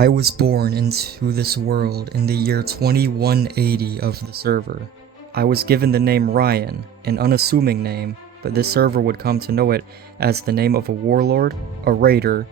I was born into this world in the year 2180 of the server. I was given the name Ryan, an unassuming name, but this server would come to know it as the name of a warlord, a raider,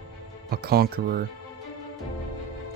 a conqueror.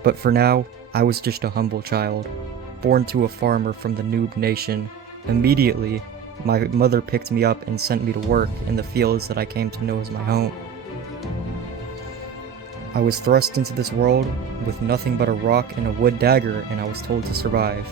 But for now, I was just a humble child, born to a farmer from the Noob Nation. Immediately, my mother picked me up and sent me to work in the fields that I came to know as my home. I was thrust into this world with nothing but a rock and a wood dagger, and I was told to survive.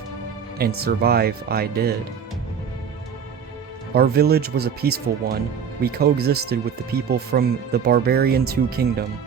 And survive I did. Our village was a peaceful one. We coexisted with the people from the Barbarian 2 Kingdom.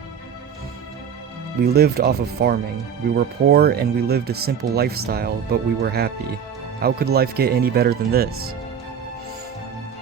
We lived off of farming. We were poor and we lived a simple lifestyle, but we were happy. How could life get any better than this?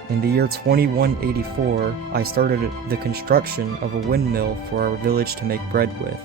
In the year 2184, I started the construction of a windmill for our village to make bread with.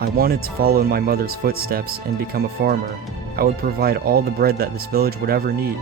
I wanted to follow in my mother's footsteps and become a farmer. I would provide all the bread that this village would ever need.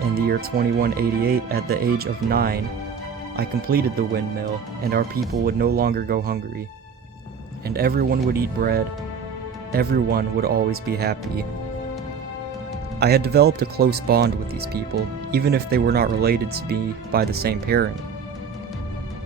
In the year 2188, at the age of 9, I completed the windmill, and our people would no longer go hungry. And everyone would eat bread. Everyone would always be happy. I had developed a close bond with these people, even if they were not related to me by the same parent.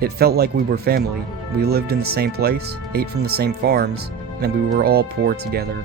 It felt like we were family. We lived in the same place, ate from the same farms, and we were all poor together.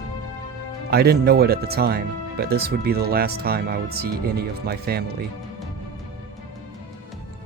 I didn't know it at the time, but this would be the last time I would see any of my family.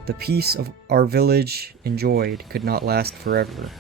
The peace of our village enjoyed could not last forever.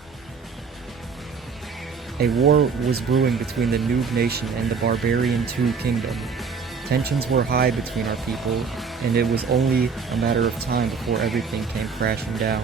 A war was brewing between the Noob Nation and the Barbarian 2 Kingdom. Tensions were high between our people, and it was only a matter of time before everything came crashing down.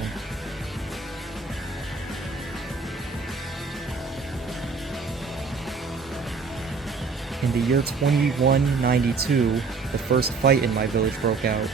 In the year 2192, the first fight in my village broke out.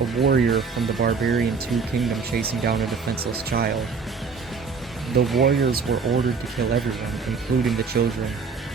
A warrior from the Barbarian 2 Kingdom chasing down a defenseless child. The warriors were ordered to kill everyone, including the children.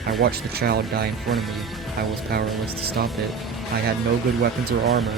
I watched the child die in front of me. I was powerless to stop it. I had no good weapons or armor.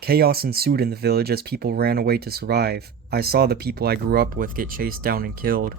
Chaos ensued in the village as people ran away to survive. I saw the people I grew up with get chased down and killed.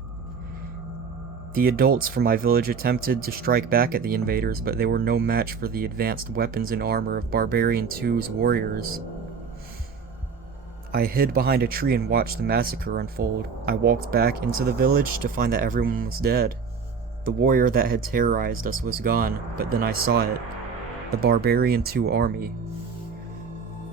The adults from my village attempted to strike back at the invaders, but they were no match for the advanced weapons and armor of Barbarian 2's warriors. I hid behind a tree and watched the massacre unfold. I walked back into the village to find that everyone was dead. The warrior that had terrorized us was gone, but then I saw it. The Barbarian 2 army.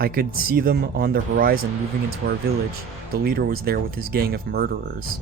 I could see them on the horizon moving into our village. The leader was there with his gang of murderers.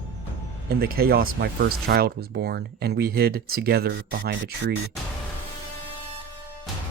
In the chaos, my first child was born, and we hid together behind a tree.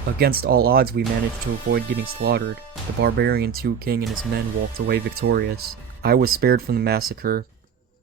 Against all odds, we managed to avoid getting slaughtered. The Barbarian 2 King and his men walked away victorious. I was spared from the massacre,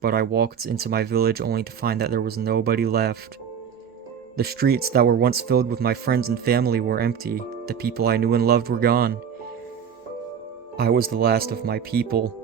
but I walked into my village only to find that there was nobody left. The streets that were once filled with my friends and family were empty. The people I knew and loved were gone. I was the last of my people.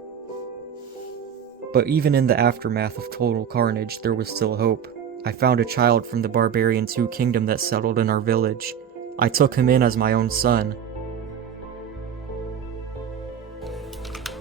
But even in the aftermath of total carnage, there was still hope. I found a child from the Barbarian 2 Kingdom that settled in our village. I took him in as my own son.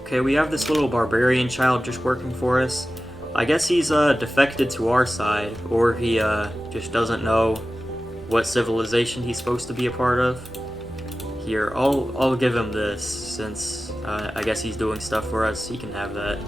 Okay, we have this little barbarian child just working for us. I guess he's defected to our side, or he just doesn't know what civilization he's supposed to be a part of. Here, I'll give him this, since I guess he's doing stuff for us. He can have that.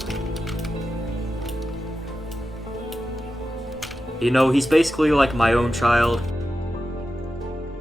You know, he's basically like my own child.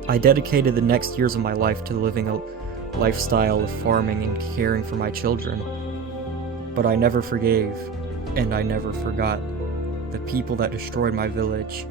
I dedicated the next years of my life to living a lifestyle of farming and caring for my children. But I never forgave, and I never forgot the people that destroyed my village.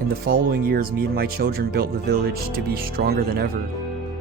In the following years, me and my children built the village to be stronger than ever,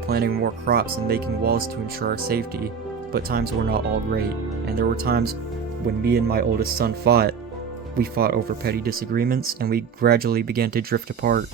planting more crops and making walls to ensure our safety. But times were not all great, and there were times when me and my oldest son fought. We fought over petty disagreements, and we gradually began to drift apart.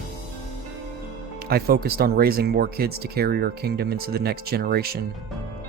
I focused on raising more kids to carry our kingdom into the next generation.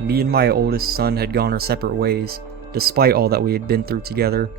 Me and my oldest son had gone our separate ways, despite all that we had been through together.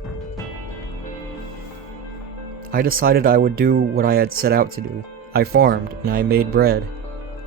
I decided I would do what I had set out to do. I farmed, and I made bread.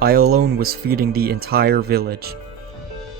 I alone was feeding the entire village.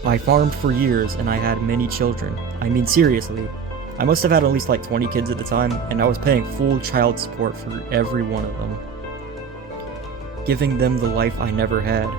I farmed for years, and I had many children. I mean, seriously. I must have had at least like 20 kids at the time, and I was paying full child support for every one of them, giving them the life I never had.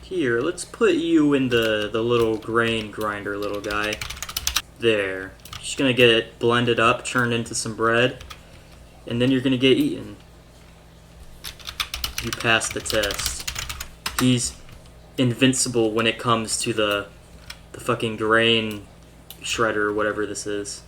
Here, let's put you in the little grain grinder, little guy. There. Just gonna get it blended up, turned into some bread, and then you're gonna get eaten. You passed the test. He's invincible when it comes to the fucking grain shredder or whatever this is.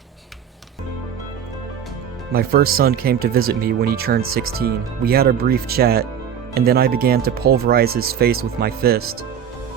My first son came to visit me when he turned 16. We had a brief chat, and then I began to pulverize his face with my fist.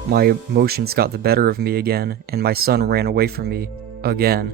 My emotions got the better of me again, and my son ran away from me again.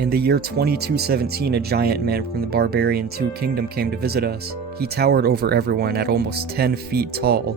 In the year 2217, a giant man from the Barbarian 2 Kingdom came to visit us. He towered over everyone at almost 10 feet tall.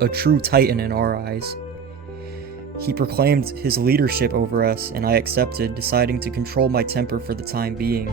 A true titan in our eyes. He proclaimed his leadership over us, and I accepted, deciding to control my temper for the time being.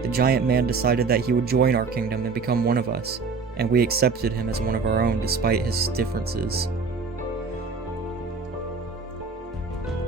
The giant man decided that he would join our kingdom and become one of us, and we accepted him as one of our own despite his differences.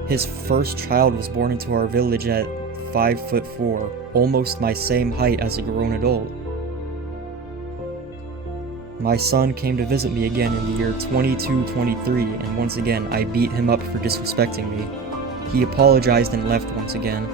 His first child was born into our village at 5'4", almost my same height as a grown adult. My son came to visit me again in the year 2223, and once again I beat him up for disrespecting me. He apologized and left once again.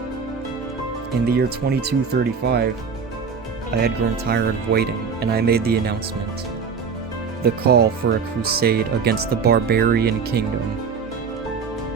In the year 2235, I had grown tired of waiting, and I made the announcement. The call for a crusade against the Barbarian Kingdom.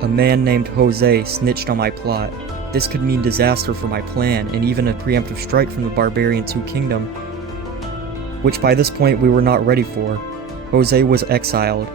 A man named Jose snitched on my plot. This could mean disaster for my plan, and even a preemptive strike from the Barbarian 2 Kingdom, which by this point we were not ready for. Jose was exiled.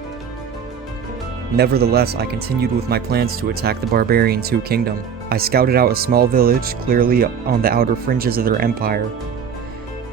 Nevertheless, I continued with my plans to attack the Barbarian 2 Kingdom. I scouted out a small village, clearly on the outer fringes of their empire.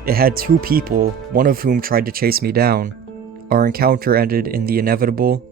It had 2 people, one of whom tried to chase me down. Our encounter ended in the inevitable.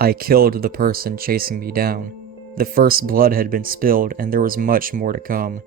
I killed the person chasing me down. The first blood had been spilled, and there was much more to come.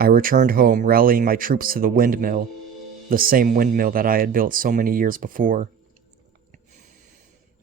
I returned home, rallying my troops to the windmill, the same windmill that I had built so many years before.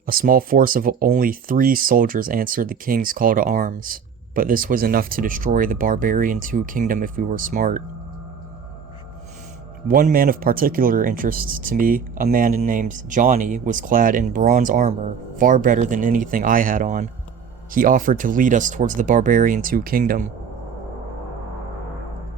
A small force of only 3 soldiers answered the king's call to arms, but this was enough to destroy the Barbarian 2 Kingdom if we were smart. One man of particular interest to me, a man named Johnny, was clad in bronze armor, far better than anything I had on. He offered to lead us towards the Barbarian 2 Kingdom.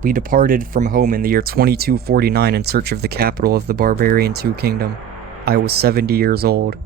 We departed from home in the year 2249 in search of the capital of the Barbarian 2 Kingdom. I was 70 years old,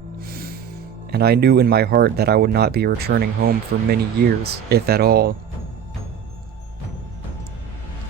and I knew in my heart that I would not be returning home for many years, if at all.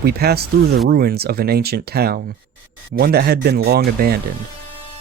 We passed through the ruins of an ancient town, one that had been long abandoned.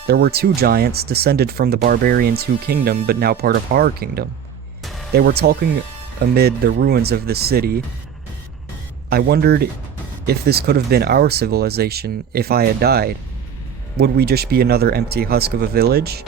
There were 2 giants descended from the Barbarian 2 Kingdom, but now part of our kingdom. They were talking amid the ruins of the city. I wondered if this could have been our civilization if I had died. Would we just be another empty husk of a village?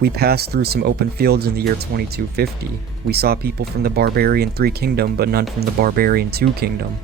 We passed through some open fields in the year 2250. We saw people from the Barbarian 3 Kingdom, but none from the Barbarian 2 Kingdom.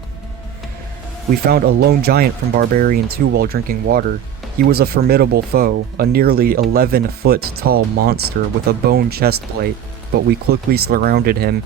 We found a lone giant from Barbarian 2 while drinking water. He was a formidable foe, a nearly 11-foot tall monster with a bone chestplate, but we quickly surrounded him.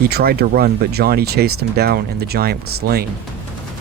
He tried to run, but Johnny chased him down and the giant was slain.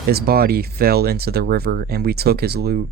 His body fell into the river, and we took his loot.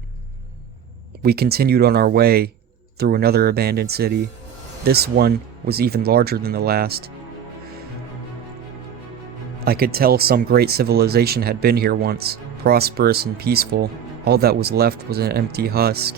We continued on our way through another abandoned city. This one was even larger than the last. I could tell some great civilization had been here once, prosperous and peaceful. All that was left was an empty husk.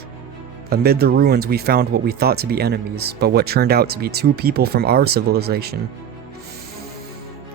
Amid the ruins we found what we thought to be enemies, but what turned out to be 2 people from our civilization.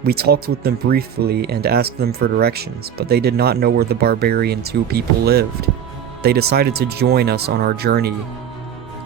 We talked with them briefly and asked them for directions, but they did not know where the Barbarian 2 people lived. They decided to join us on our journey.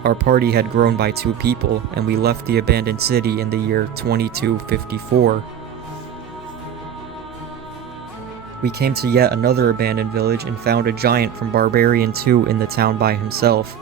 Our party had grown by 2 people, and we left the abandoned city in the year 2254. We came to yet another abandoned village and found a giant from Barbarian 2 in the town by himself.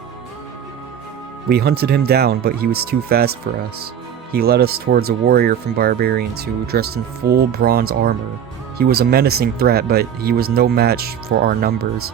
We hunted him down, but he was too fast for us. He led us towards a warrior from Barbarian 2 dressed in full bronze armor. He was a menacing threat, but he was no match for our numbers.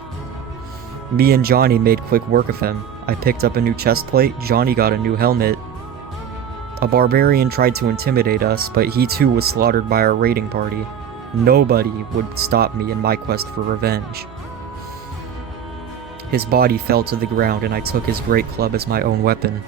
Me and Johnny made quick work of him. I picked up a new chest plate, Johnny got a new helmet. A barbarian tried to intimidate us, but he too was slaughtered by our raiding party. Nobody would stop me in my quest for revenge. His body fell to the ground and I took his great club as my own weapon.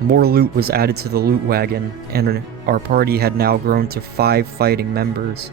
More loot was added to the loot wagon, and our party had now grown to 5 fighting members.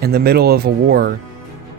In the middle of a war,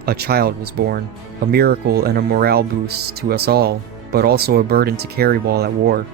a child was born, a miracle and a morale boost to us all, but also a burden to carry while at war.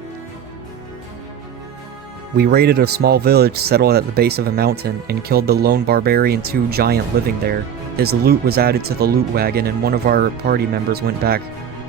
We raided a small village settled at the base of a mountain and killed the lone Barbarian 2 giant living there. His loot was added to the loot wagon and one of our party members went back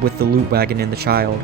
with the loot wagon and the child.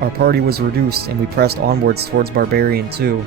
Our party was reduced and we pressed onwards towards Barbarian 2.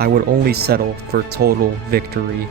I would only settle for total victory.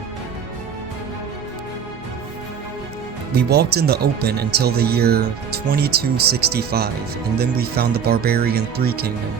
We walked in the open until the year 2265, and then we found the Barbarian 3 kingdom.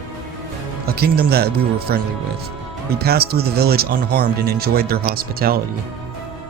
A kingdom that we were friendly with. We passed through the village unharmed and enjoyed their hospitality.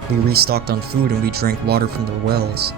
We restocked on food and we drank water from their wells.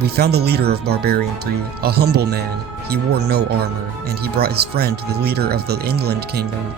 We found the leader of Barbarian 3, a humble man. He wore no armor, and he brought his friend, the leader of the Inland Kingdom.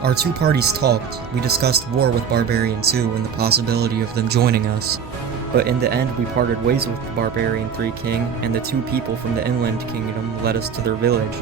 Our two parties talked. We discussed war with Barbarian 2 and the possibility of them joining us. But in the end, we parted ways with the Barbarian 3 king, and the 2 people from the Inland Kingdom led us to their village.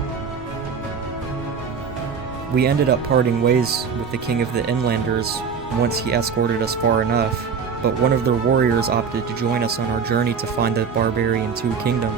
We ended up parting ways with the king of the Inlanders once he escorted us far enough, but one of their warriors opted to join us on our journey to find the Barbarian 2 kingdom.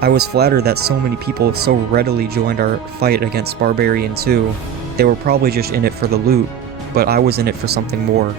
I was flattered that so many people so readily joined our fight against Barbarian 2. They were probably just in it for the loot, but I was in it for something more.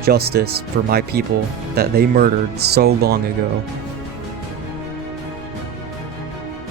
Justice for my people that they murdered so long ago.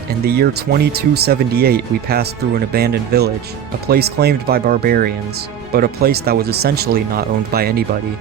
In the year 2278, we passed through an abandoned village, a place claimed by barbarians, but a place that was essentially not owned by anybody.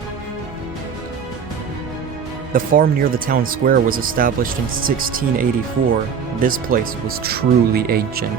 The farm near the town square was established in 1684. This place was truly ancient.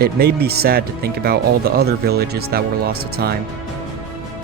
It made me sad to think about all the other villages that were lost to time.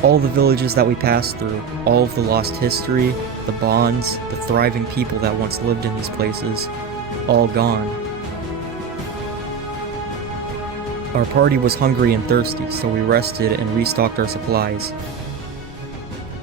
All the villages that we passed through, all of the lost history, the bonds, the thriving people that once lived in these places, all gone. Our party was hungry and thirsty, so we rested and restocked our supplies.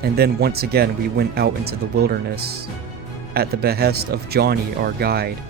And then once again we went out into the wilderness, at the behest of Johnny, our guide.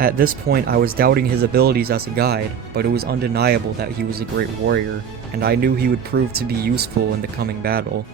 At this point I was doubting his abilities as a guide, but it was undeniable that he was a great warrior, and I knew he would prove to be useful in the coming battle.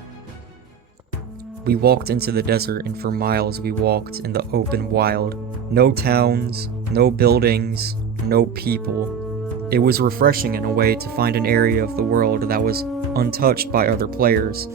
We walked into the desert, and for miles we walked in the open wild. No towns, no buildings, no people. It was refreshing in a way to find an area of the world that was untouched by other players.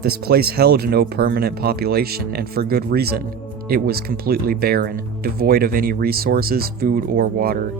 This place held no permanent population, and for good reason. It was completely barren, devoid of any resources, food, or water.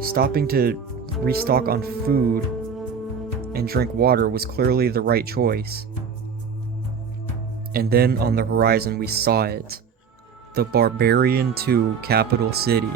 Stopping to restock on food and drink water was clearly the right choice. And then on the horizon we saw it. The Barbarian 2 capital city.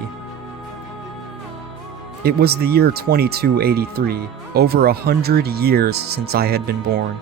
It was the year 2283, over 100 years since I had been born.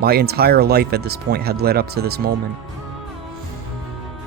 My entire life at this point had led up to this moment.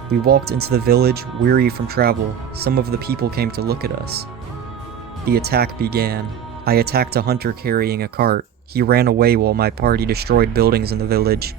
We walked into the village, weary from travel. Some of the people came to look at us. The attack began. I attacked a hunter carrying a cart. He ran away while my party destroyed buildings in the village.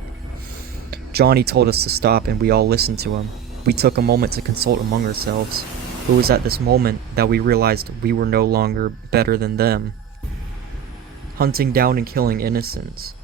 Johnny told us to stop and we all listened to him. We took a moment to consult among ourselves. It was at this moment that we realized we were no longer better than them. Hunting down and killing innocents.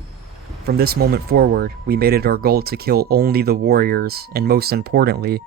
From this moment forward, we made it our goal to kill only the warriors, and most importantly,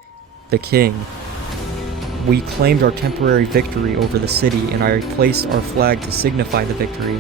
the king. We claimed our temporary victory over the city, and I placed our flag to signify the victory.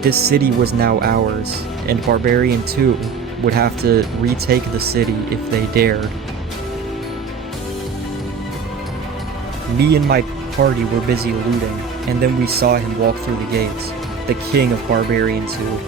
This city was now ours, and Barbarian 2 would have to retake the city if they dared. Me and my party were busy looting, and then we saw him walk through the gates, the king of Barbarian 2.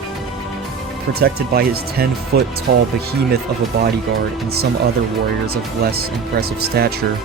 protected by his 10-foot-tall behemoth of a bodyguard and some other warriors of less impressive stature.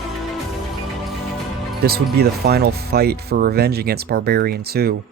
This would be the final fight for revenge against Barbarian 2.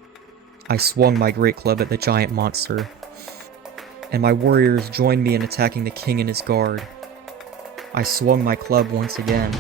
I swung my great club at the giant monster, and my warriors joined me in attacking the king and his guard. I swung my club once again,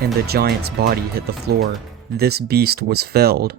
and the giant's body hit the floor. This beast was felled.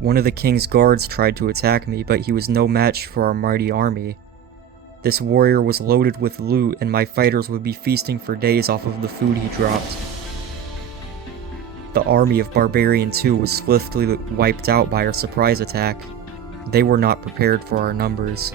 One of the king's guards tried to attack me, but he was no match for our mighty army. This warrior was loaded with loot, and my fighters would be feasting for days off of the food he dropped. The army of Barbarian 2 was swiftly wiped out by our surprise attack. They were not prepared for our numbers.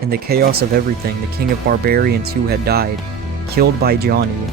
In the chaos of everything, the king of Barbarian 2 had died, killed by Johnny.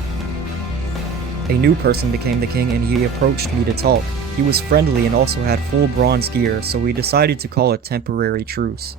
A new person became the king, and he approached me to talk. He was friendly and also had full bronze gear, so we decided to call a temporary truce.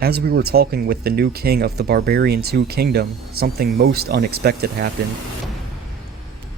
As we were talking with the new king of the Barbarian 2 kingdom, something most unexpected happened.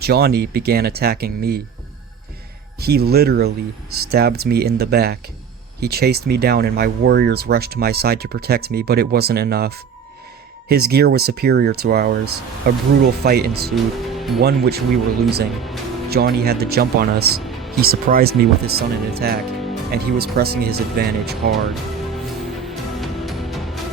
Johnny began attacking me. He literally stabbed me in the back. He chased me down and my warriors rushed to my side to protect me, but it wasn't enough. His gear was superior to ours. A brutal fight ensued, one which we were losing. Johnny had the jump on us. He surprised me with his sudden attack, and he was pressing his advantage hard.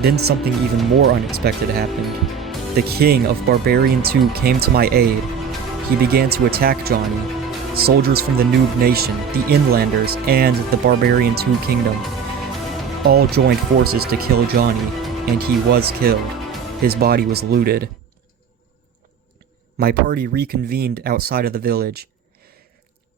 Then something even more unexpected happened. The king of Barbarian 2 came to my aid. He began to attack Johnny. Soldiers from the Noob Nation, the Inlanders, and the Barbarian 2 Kingdom all joined forces to kill Johnny, and he was killed. His body was looted. My party reconvened outside of the village,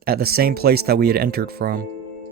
at the same place that we had entered from.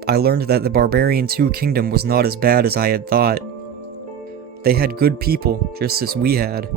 I learned that the Barbarian 2 Kingdom was not as bad as I had thought. They had good people, just as we had.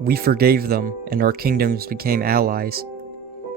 We forgave them, and our kingdoms became allies.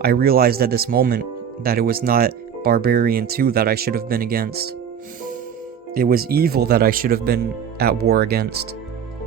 I realized at this moment that it was not Barbarian 2 that I should have been against. It was evil that I should have been at war against.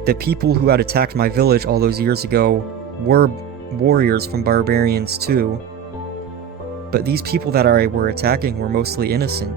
The people who had attacked my village all those years ago were warriors from Barbarians 2, but these people that I were attacking were mostly innocent.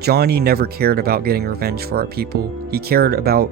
Johnny never cared about getting revenge for our people. He cared about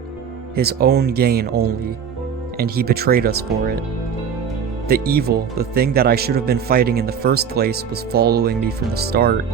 his own gain only, and he betrayed us for it. The evil, the thing that I should have been fighting in the first place, was following me from the start.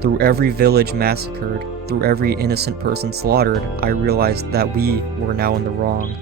Through every village massacred, through every innocent person slaughtered, I realized that we were now in the wrong.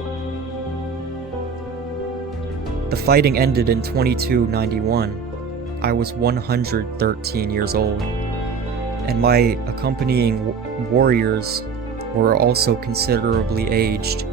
The fighting ended in 2291. I was 113 years old, and my accompanying warriors were also considerably aged.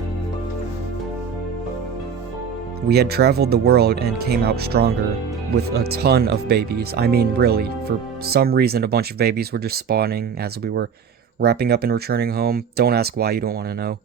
We had traveled the world and came out stronger, with a ton of babies. I mean, really, for some reason a bunch of babies were just spawning as we were wrapping up and returning home. Don't ask why, you don't want to know.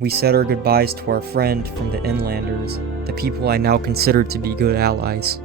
We said our goodbyes to our friend from the Inlanders, the people I now considered to be good allies.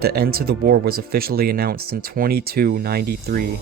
The end to the war was officially announced in 2293.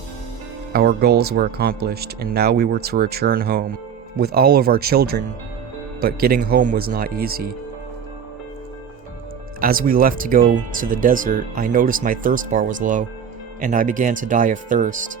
Our goals were accomplished, and now we were to return home with all of our children, but getting home was not easy. As we left to go to the desert, I noticed my thirst bar was low, and I began to die of thirst.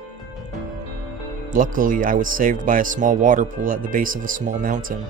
Luckily, I was saved by a small water pool at the base of a small mountain.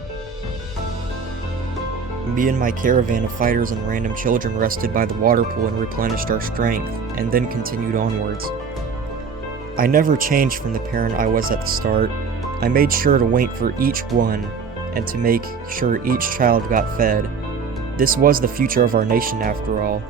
Me and my caravan of fighters and random children rested by the water pool and replenished our strength, and then continued onwards. I never changed from the parent I was at the start. I made sure to wait for each one, and to make sure each child got fed. This was the future of our nation after all.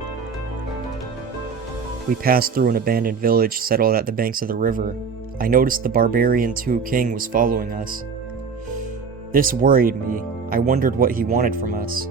We passed through an abandoned village settled at the banks of the river. I noticed the Barbarian 2 king was following us. This worried me. I wondered what he wanted from us.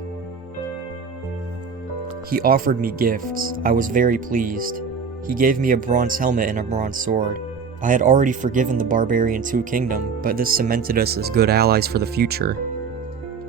He offered me gifts. I was very pleased. He gave me a bronze helmet and a bronze sword. I had already forgiven the Barbarian 2 kingdom, but this cemented us as good allies for the future.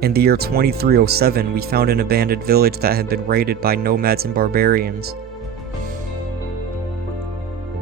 In the year 2307, we found an abandoned village that had been raided by nomads and barbarians.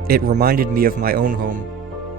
It reminded me of my own home,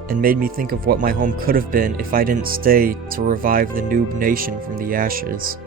and made me think of what my home could have been if I didn't stay to revive the noob nation from the ashes.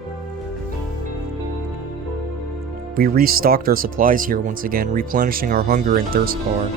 We restocked our supplies here once again, replenishing our hunger and thirst bar.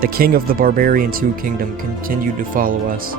The king of the Barbarian 2 kingdom continued to follow us,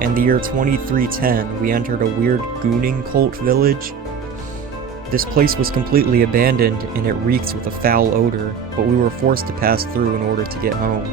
and the year 2310 we entered a weird gooning cult village. This place was completely abandoned and it reeked with a foul odor, but we were forced to pass through in order to get home.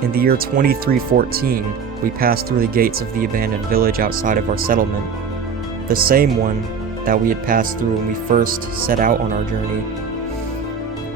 In the year 2314, we passed through the gates of the abandoned village outside of our settlement, the same one that we had passed through when we first set out on our journey.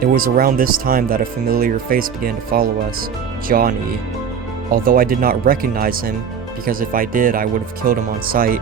It was around this time that a familiar face began to follow us, Johnny. Although I did not recognize him, because if I did, I would have killed him on sight,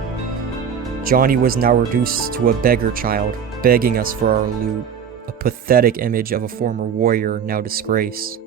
Johnny was now reduced to a beggar child, begging us for our loot, a pathetic image of a former warrior now disgraced.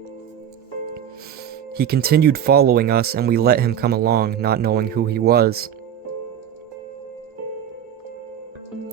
He continued following us and we let him come along, not knowing who he was.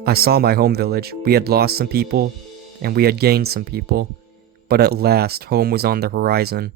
I saw my home village. We had lost some people, and we had gained some people, but at last home was on the horizon.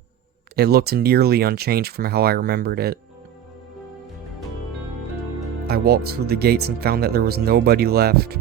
It looked nearly unchanged from how I remembered it. I walked through the gates and found that there was nobody left.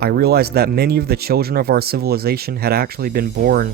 I realized that many of the children of our civilization had actually been born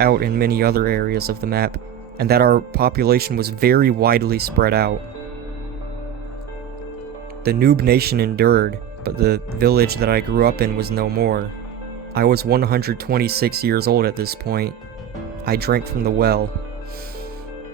out in many other areas of the map, and that our population was very widely spread out. The noob nation endured, but the village that I grew up in was no more. I was 126 years old at this point. I drank from the well.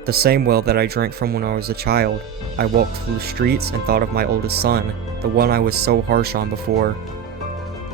The same well that I drank from when I was a child. I walked through the streets and thought of my oldest son, the one I was so harsh on before.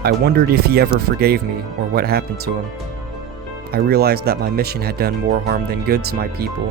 I wondered if he ever forgave me, or what happened to him. I realized that my mission had done more harm than good to my people.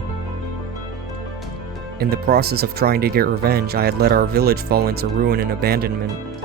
In the process of trying to get revenge, I had let our village fall into ruin and abandonment.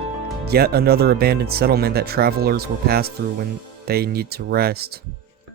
Yet another abandoned settlement that travelers will pass through when they need to rest.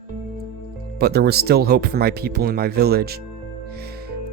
But there was still hope for my people in my village.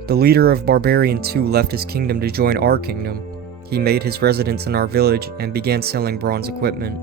The leader of Barbarian 2 left his kingdom to join our kingdom. He made his residence in our village and began selling bronze equipment.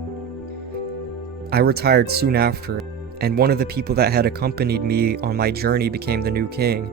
I retired soon after, and one of the people that had accompanied me on my journey became the new king.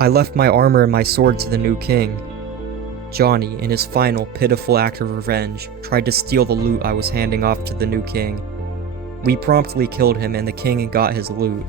I left my armor and my sword to the new king. Johnny, in his final pitiful act of revenge, tried to steal the loot I was handing off to the new king. We promptly killed him and the king got his loot.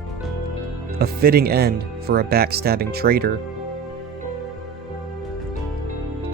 A fitting end for a backstabbing traitor.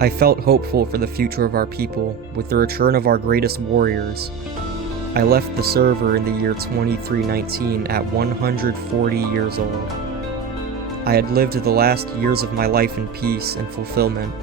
I felt hopeful for the future of our people with the return of our greatest warriors. I left the server in the year 2319 at 140 years old. I had lived the last years of my life in peace and fulfillment,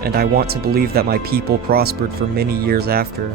and I want to believe that my people prospered for many years after.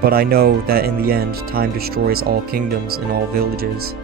But I know that in the end, time destroys all kingdoms and all villages.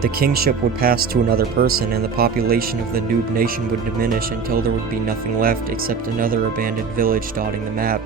The kingship would pass to another person and the population of the noob nation would diminish until there would be nothing left except another abandoned village dotting the map.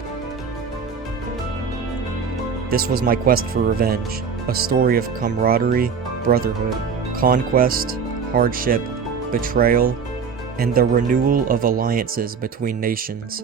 This was my quest for revenge, a story of camaraderie, brotherhood, conquest, hardship, betrayal, and the renewal of alliances between nations.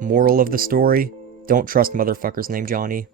Moral of the story: don't trust motherfuckers named Johnny.